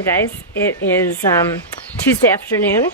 Hey guys, it is Tuesday afternoon,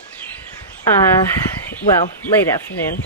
well, late afternoon.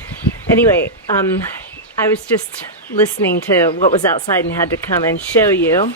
Anyway, I was just listening to what was outside and had to come and show you.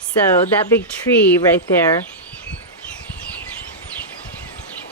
So that big tree right there,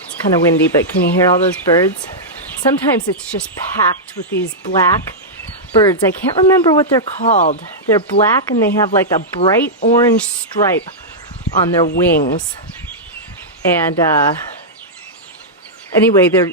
it's kind of windy, but can you hear all those birds? Sometimes it's just packed with these black birds. I can't remember what they're called. They're black and they have like a bright orange stripe on their wings. And anyway, they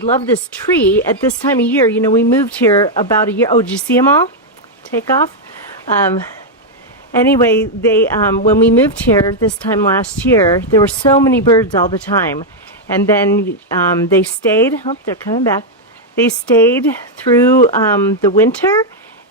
love this tree at this time of year. You know, we moved here about a year. Oh, did you see them all take off? Anyway, when we moved here this time last year, there were so many birds all the time. And then they stayed. Oh, they're coming back. They stayed through the winter,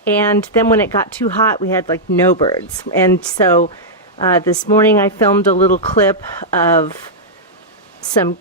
and then when it got too hot, we had like no birds. And so this morning I filmed a little clip of some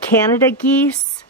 Canada geese.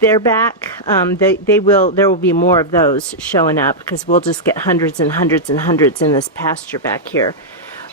They're back. There will be more of those showing up because we'll just get hundreds and hundreds and hundreds in this pasture back here.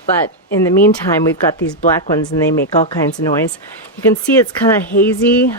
But in the meantime, we've got these black ones and they make all kinds of noise. You can see it's kind of hazy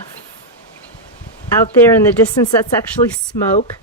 out there in the distance. That's actually smoke.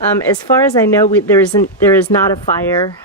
As far as I know, there is not a fire.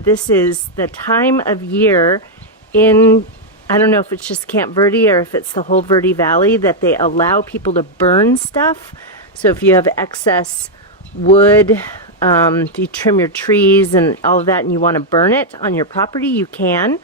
This is the time of year in, I don't know if it's just Camp Verde or if it's the whole Verde Valley, that they allow people to burn stuff. So if you have excess wood, you trim your trees and all of that and you want to burn it on your property, you can.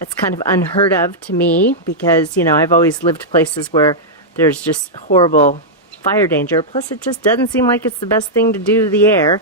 It's kind of unheard of to me because, you know, I've always lived places where there's just horrible fire danger. Plus, it just doesn't seem like it's the best thing to do to the air.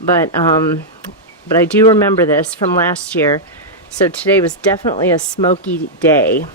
But I do remember this from last year. So today was definitely a smoky day.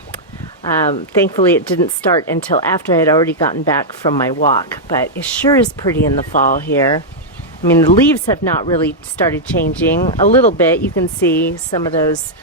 Thankfully, it didn't start until after I had already gotten back from my walk. But it sure is pretty in the fall here. I mean, the leaves have not really started changing. A little bit. You can see some of those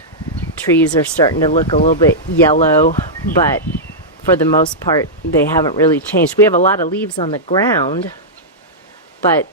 trees are starting to look a little bit yellow, but for the most part, they haven't really changed. We have a lot of leaves on the ground, but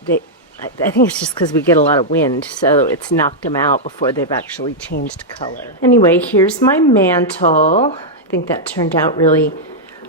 I think it's just because we get a lot of wind, so it's knocked them out before they've actually changed color. Anyway, here's my mantle. I think that turned out really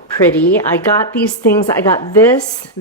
pretty. I got these things. I got this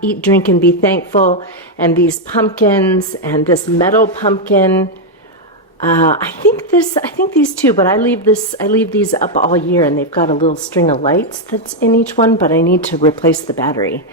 Eat, Drink, and Be Thankful, and these pumpkins, and this metal pumpkin. I think these two, but I leave these up all year, and they've got a little string of lights that's in each one, but I need to replace the battery.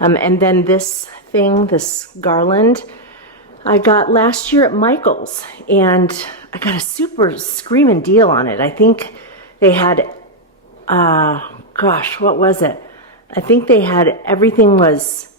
And then this thing, this garland, I got last year at Michael's, and I got a super screaming deal on it. I think they had, gosh, what was it? I think they had, everything was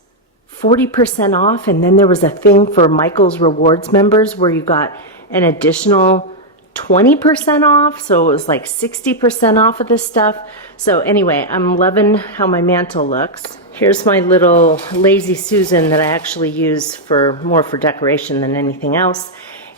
40% off, and then there was a thing for Michael's Rewards members where you got an additional 20% off, so it was like 60% off of this stuff. So anyway, I'm loving how my mantle looks. Here's my little Lazy Susan that I actually use more for decoration than anything else.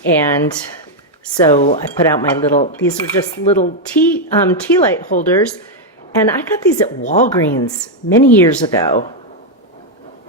And so I put out my these are just little tea light holders, and I got these at Walgreens many years ago.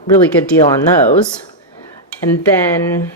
Really good deal on those. And then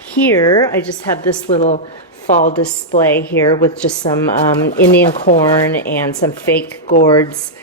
here, I just have this little fall display here with just some Indian corn and some fake gourds.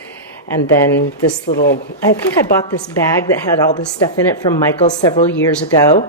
And then this little, I think I bought this bag that had all this stuff in it from Michael's several years ago.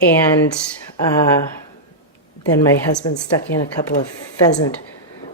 And then my husband stuck in a couple of pheasant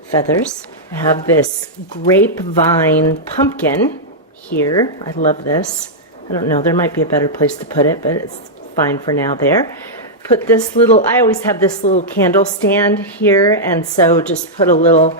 feathers. I have this grapevine pumpkin here. I love this. I don't know, there might be a better place to put it, but it's fine for now there. Put this little, I always have this little candle stand here, and so just put a little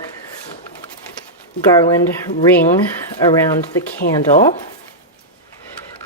garland ring around the candle.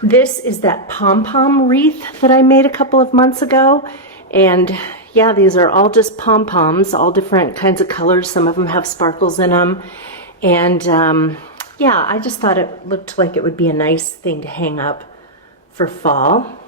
This is that pom-pom wreath that I made a couple of months ago, and yeah, these are all just pom-poms, all different kinds of colors. Some of them have sparkles in them, and yeah, I just thought it looked like it would be a nice thing to hang up for fall.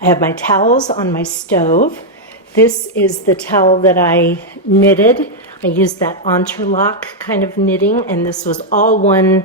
I have my towels on my stove. This is the towel that I knitted. I used that interlock kind of knitting, and this was all one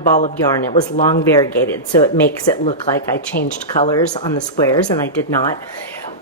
ball of yarn. It was long variegated, so it makes it look like I changed colors on the squares, and I did not.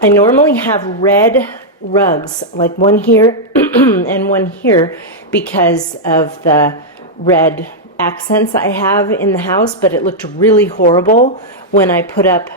I normally have red rugs, like one here and one here, because of the red accents I have in the house, but it looked really horrible when I put up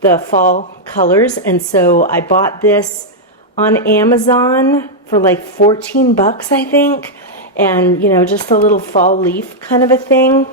the fall colors, and so I bought this on Amazon for like 14 bucks, I think, and you know, just a little fall leaf kind of a thing.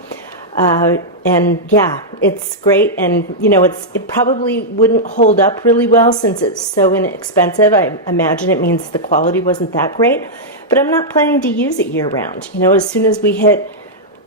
And yeah, it's great, and you know, it probably wouldn't hold up really well since it's so inexpensive. I imagine it means the quality wasn't that great, but I'm not planning to use it year round. You know, as soon as we hit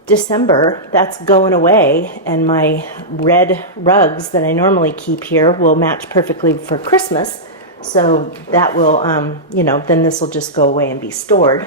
December, that's going away, and my red rugs that I normally keep here will match perfectly for Christmas. So that will, you know, then this will just go away and be stored.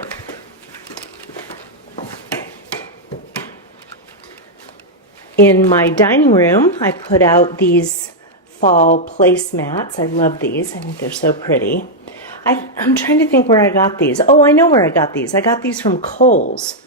In my dining room, I put out these fall placemats. I love these. I think they're so pretty. I'm trying to think where I got these. Oh, I know where I got these. I got these from Kohl's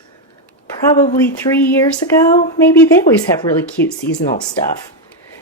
probably 3 years ago. Maybe they always have really cute seasonal stuff.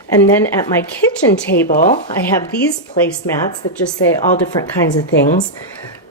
And then at my kitchen table, I have these placemats that just say all different kinds of things.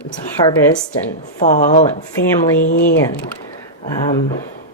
It's harvest and fall and family and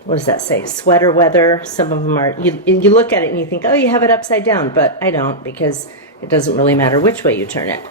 what does that say? Sweater weather. Some of them are, you look at it and you think, oh, you have it upside down, but I don't, because it doesn't really matter which way you turn it.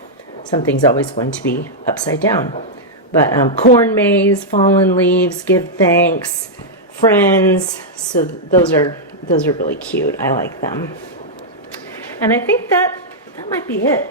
Something's always going to be upside down. But corn maze, fallen leaves, give thanks, friends. So those are really cute. I like them. And I think that might be it.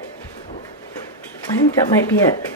I think that might be it.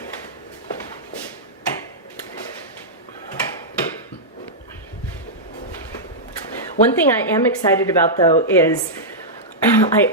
One thing I am excited about though is I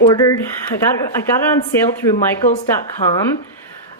got it on sale through Michaels.com.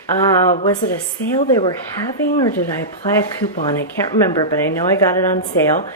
Was it a sale they were having, or did I apply a coupon? I can't remember, but I know I got it on sale.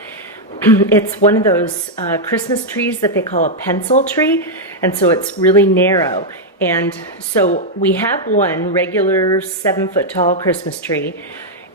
It's one of those Christmas trees that they call a pencil tree, and so it's really narrow. And so we have one regular 7-foot tall Christmas tree.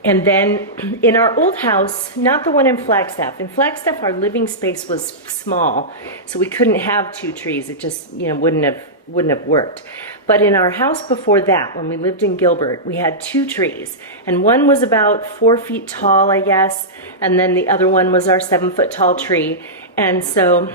And then in our old house, not the one in Flagstaff. In Flagstaff, our living space was small, so we couldn't have 2 trees. It just, you know, wouldn't have worked. But in our house before that, when we lived in Gilbert, we had 2 trees, and one was about 4 feet tall, I guess, and then the other one was our 7-foot tall tree. And so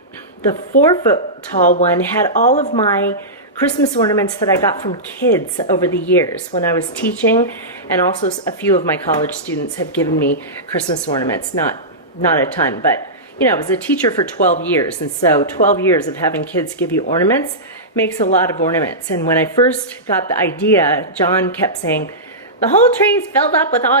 the 4-foot tall one had all of my Christmas ornaments that I got from kids over the years when I was teaching, and also a few of my college students have given me Christmas ornaments, not a ton, but you know, I was a teacher for 12 years, and so 12 years of having kids give you ornaments makes a lot of ornaments. And when I first got the idea, John kept saying, the whole tree's filled up with all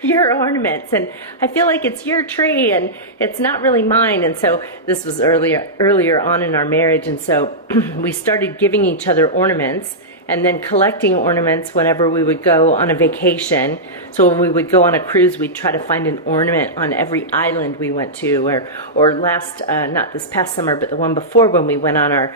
your ornaments, and I feel like it's your tree and it's not really mine. And so this was earlier on in our marriage, and so we started giving each other ornaments and then collecting ornaments whenever we would go on a vacation. So when we would go on a cruise, we'd try to find an ornament on every island we went to, or last, not this past summer, but the one before, when we went on our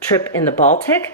trip in the Baltic.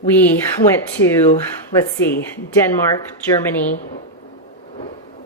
We went to, let's see, Denmark, Germany,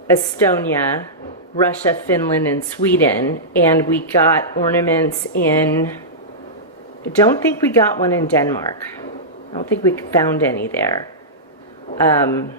Estonia, Russia, Finland, and Sweden. And we got ornaments in, I don't think we got one in Denmark. I don't think we found any there. And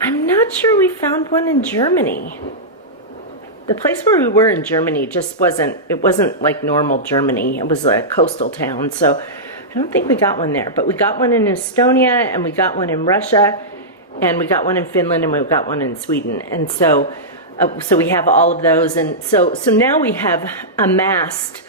I'm not sure we found one in Germany. The place where we were in Germany just wasn't like normal Germany. It was a coastal town, so I don't think we got one there. But we got one in Estonia, and we got one in Russia, and we got one in Finland, and we got one in Sweden. And so we have all of those. And so now we have amassed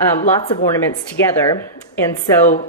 lots of ornaments together. And so,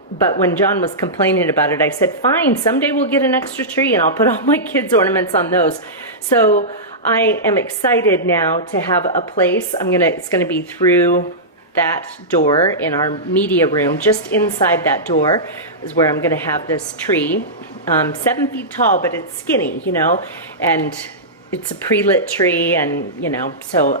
but when John was complaining about it, I said, fine, someday we'll get an extra tree and I'll put all my kids' ornaments on those. So I am excited now to have a place. It's gonna be through that door in our media room. Just inside that door is where I'm gonna have this tree. 7 feet tall, but it's skinny, you know, and it's a pre-lit tree, and you know, so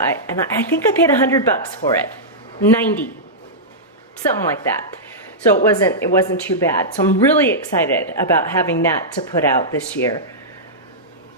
I think I paid $100 for it. 90. Something like that. So it wasn't too bad. So I'm really excited about having that to put out this year.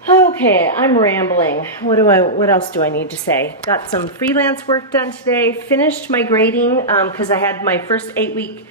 Okay, I'm rambling. What else do I need to say? Got some freelance work done today. Finished my grading because I had my first 8-week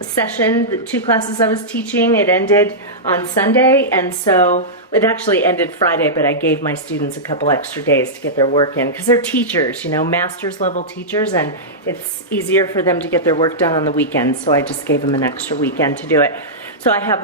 session, the 2 classes I was teaching, it ended on Sunday, and so it actually ended Friday, but I gave my students a couple extra days to get their work in because they're teachers, you know, master's level teachers, and it's easier for them to get their work done on the weekends, so I just gave them an extra weekend to do it. So I have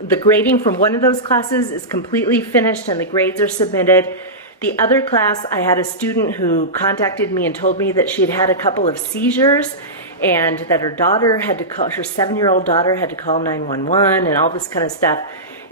the grading from one of those classes is completely finished and the grades are submitted. The other class, I had a student who contacted me and told me that she had had a couple of seizures and that her daughter had to call, her 7-year-old daughter had to call 911 and all this kind of stuff.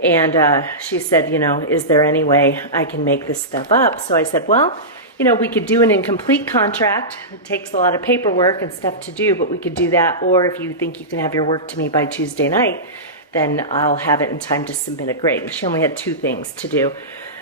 And she said, you know, is there any way I can make this stuff up? So I said, well, you know, we could do an incomplete contract. It takes a lot of paperwork and stuff to do, but we could do that. Or if you think you can have your work to me by Tuesday night, then I'll have it in time to submit a grade. And she only had 2 things to do.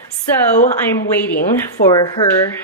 So I'm waiting for her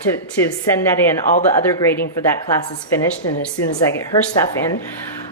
to send that in. All the other grading for that class is finished, and as soon as I get her stuff in,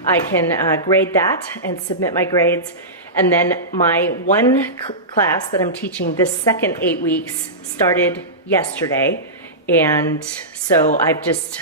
I can grade that and submit my grades. And then my one class that I'm teaching this second 8 weeks started yesterday, and so I've decided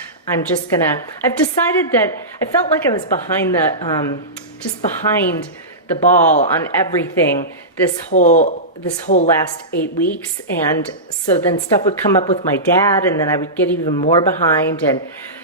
that I felt like I was behind the just behind the ball on everything this whole last 8 weeks, and so then stuff would come up with my dad, and then I would get even more behind, and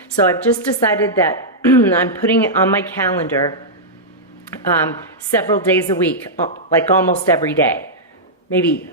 so I've just decided that I'm putting it on my calendar several days a week, like almost every day, maybe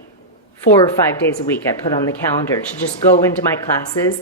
4 or 5 days a week I put on the calendar to just go into my classes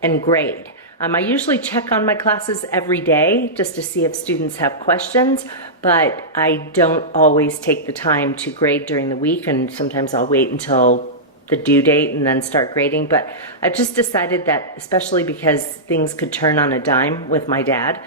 and grade. I usually check on my classes every day just to see if students have questions, but I don't always take the time to grade during the week, and sometimes I'll wait until the due date and then start grading. But I've just decided that, especially because things could turn on a dime with my dad,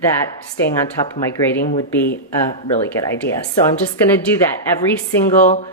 that staying on top of my grading would be a really good idea. So I'm just gonna do that every single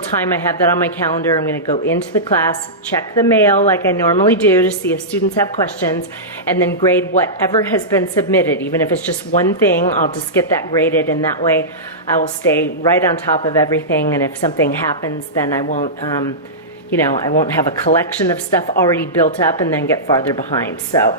time I have that on my calendar. I'm gonna go into the class, check the mail like I normally do to see if students have questions, and then grade whatever has been submitted. Even if it's just one thing, I'll just get that graded, and that way I will stay right on top of everything, and if something happens, then I won't, I won't have a collection of stuff already built up and then get farther behind. So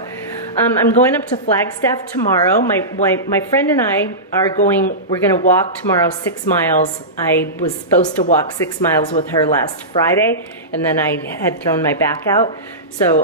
I'm going up to Flagstaff tomorrow. My friend and I we're gonna walk tomorrow 6 miles. I was supposed to walk 6 miles with her last Friday, and then I had thrown my back out. So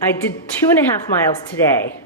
I did 2.5 miles today,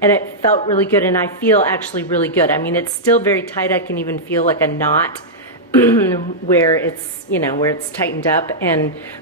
and it felt really good, and I feel actually really good. I mean, it's still very tight. I can even feel like a knot where it's tightened up,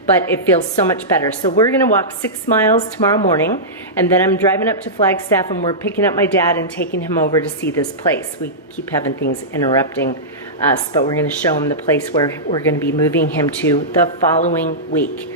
but it feels so much better. So we're gonna walk 6 miles tomorrow morning, and then I'm driving up to Flagstaff, and we're picking up my dad and taking him over to see this place. We keep having things interrupting us, but we're gonna show him the place where we're gonna be moving him to the following week.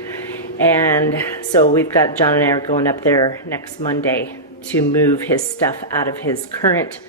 And so John and I are going up there next Monday to move his stuff out of his current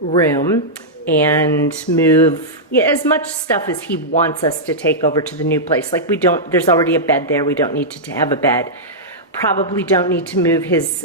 room and move as much stuff as he wants us to take over to the new place. Like there's already a bed there. We don't need to have a bed. Probably don't need to move his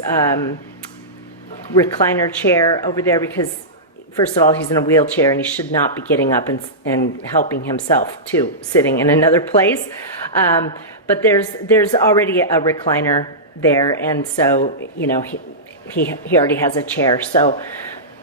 recliner chair over there because, first of all, he's in a wheelchair and he should not be getting up and helping himself too, sitting in another place. But there's already a recliner there, and so he already has a chair. So.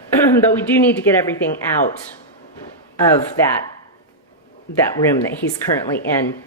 But we do need to get everything out of that room that he's currently in.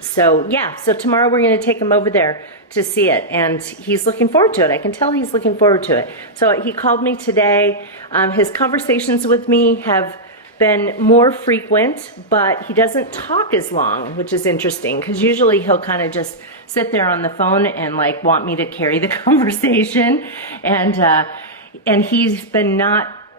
So yeah, so tomorrow we're going to take him over there to see it, and he's looking forward to it. I can tell he's looking forward to it. So he called me today. His conversations with me have been more frequent, but he doesn't talk as long, which is interesting because usually he'll kind of just sit there on the phone and like want me to carry the conversation, and he's been not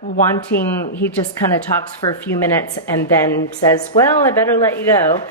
wanting. He just kind of talks for a few minutes and then says, well, I better let you go.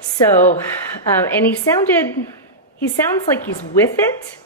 So, and he sounds like he's with it,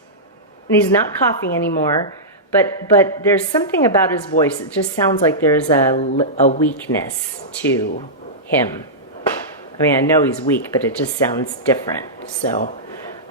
and he's not coughing anymore, but there's something about his voice. It just sounds like there's a weakness to him. I mean, I know he's weak, but it just sounds different. So,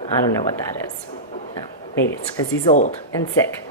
I don't know what that is. No, maybe it's because he's old and sick.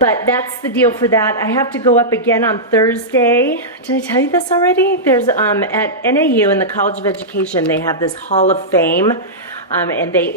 But that's the deal for that. I have to go up again on Thursday. Did I tell you this already? There's at NAU in the College of Education, they have this Hall of Fame, and they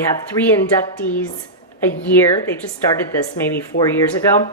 have 3 inductees a year. They just started this maybe 4 years ago.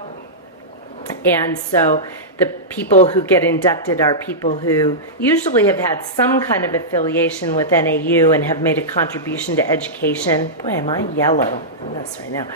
And so the people who get inducted are people who usually have had some kind of affiliation with NAU and have made a contribution to education. Boy, am I yellow on this right now.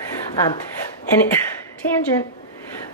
Tangent.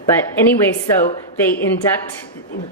But anyway, so they induct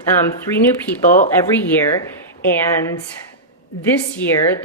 3 new people every year, and this year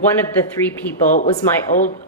one of the 3 people was my old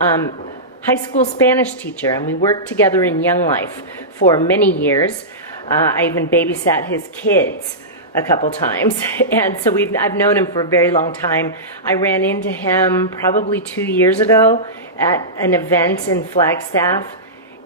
high school Spanish teacher, and we worked together in Young Life for many years. I even babysat his kids a couple times, and so I've known him for a very long time. I ran into him probably 2 years ago at an event in Flagstaff,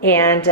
and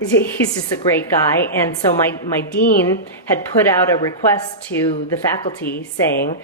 he's just a great guy. And so my dean had put out a request to the faculty saying,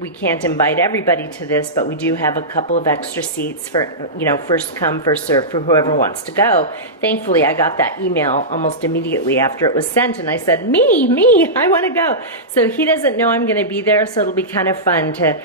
we can't invite everybody to this, but we do have a couple of extra seats for, first come, first serve for whoever wants to go. Thankfully, I got that email almost immediately after it was sent, and I said, me, I want to go. So he doesn't know I'm going to be there, so it'll be kind of fun to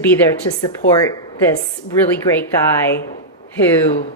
be there to support this really great guy who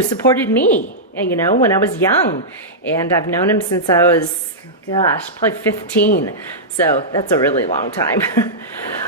supported me, when I was young. And I've known him since I was, probably 15. So that's a really long time.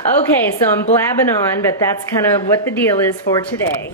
Okay, so I'm blabbing on, but that's kind of what the deal is for today.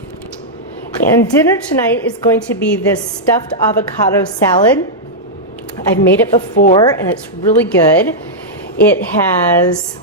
And dinner tonight is going to be this stuffed avocado salad. I've made it before, and it's really good. It has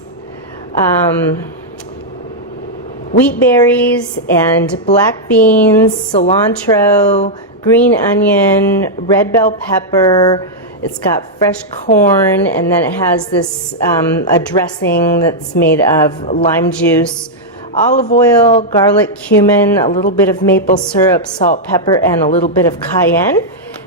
wheat berries and black beans, cilantro, green onion, red bell pepper. It's got fresh corn, and then it has this a dressing that's made of lime juice, olive oil, garlic, cumin, a little bit of maple syrup, salt, pepper, and a little bit of cayenne.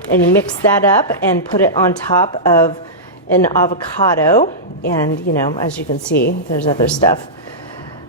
And you mix that up and put it on top of an avocado. And, as you can see, there's other stuff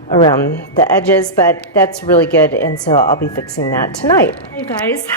around the edges, but that's really good, and so I'll be fixing that tonight. Hey guys,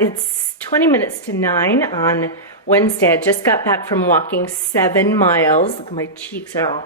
it's 20 minutes to 9 on Wednesday. I just got back from walking 7 miles. Look, my cheeks are all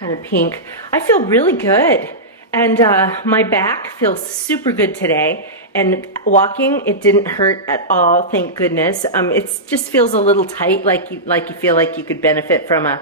kind of pink. I feel really good, and my back feels super good today, and walking, it didn't hurt at all, thank goodness. It just feels a little tight, like you feel like you could benefit from a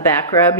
back rub,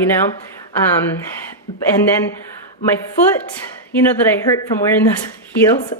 and then my foot, that I hurt from wearing those heels.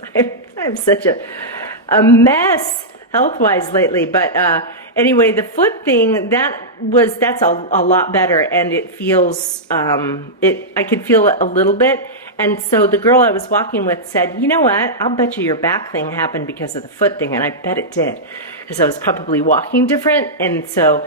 I'm such a mess health-wise lately. But anyway, the foot thing, that's a lot better, and it feels, I could feel it a little bit. And so the girl I was walking with said, you know what, I'll bet you your back thing happened because of the foot thing. And I bet it did, because I was probably walking different. And so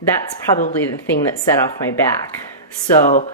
that's probably the thing that set off my back. So,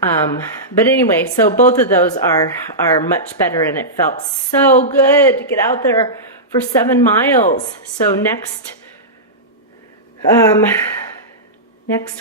but anyway, so both of those are much better, and it felt so good to get out there for 7 miles. So next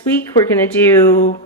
week we're gonna do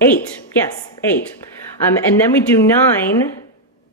8. Yes, 8. And then we do 9,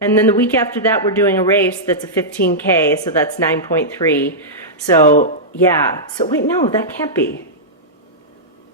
and then the week after that we're doing a race that's a 15K, so that's 9.3. So yeah, so wait, no, that can't be.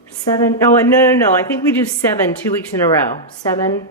7, no, I think we do 7 2 weeks in a row. 7,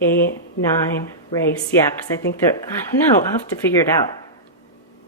8, 9, race. Yeah, because I think I don't know, I'll have to figure it out.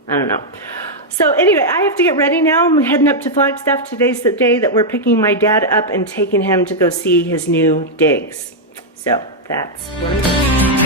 I don't know. So anyway, I have to get ready now. I'm heading up to Flagstaff. Today's the day that we're picking my dad up and taking him to go see his new digs. So that's what I'm doing.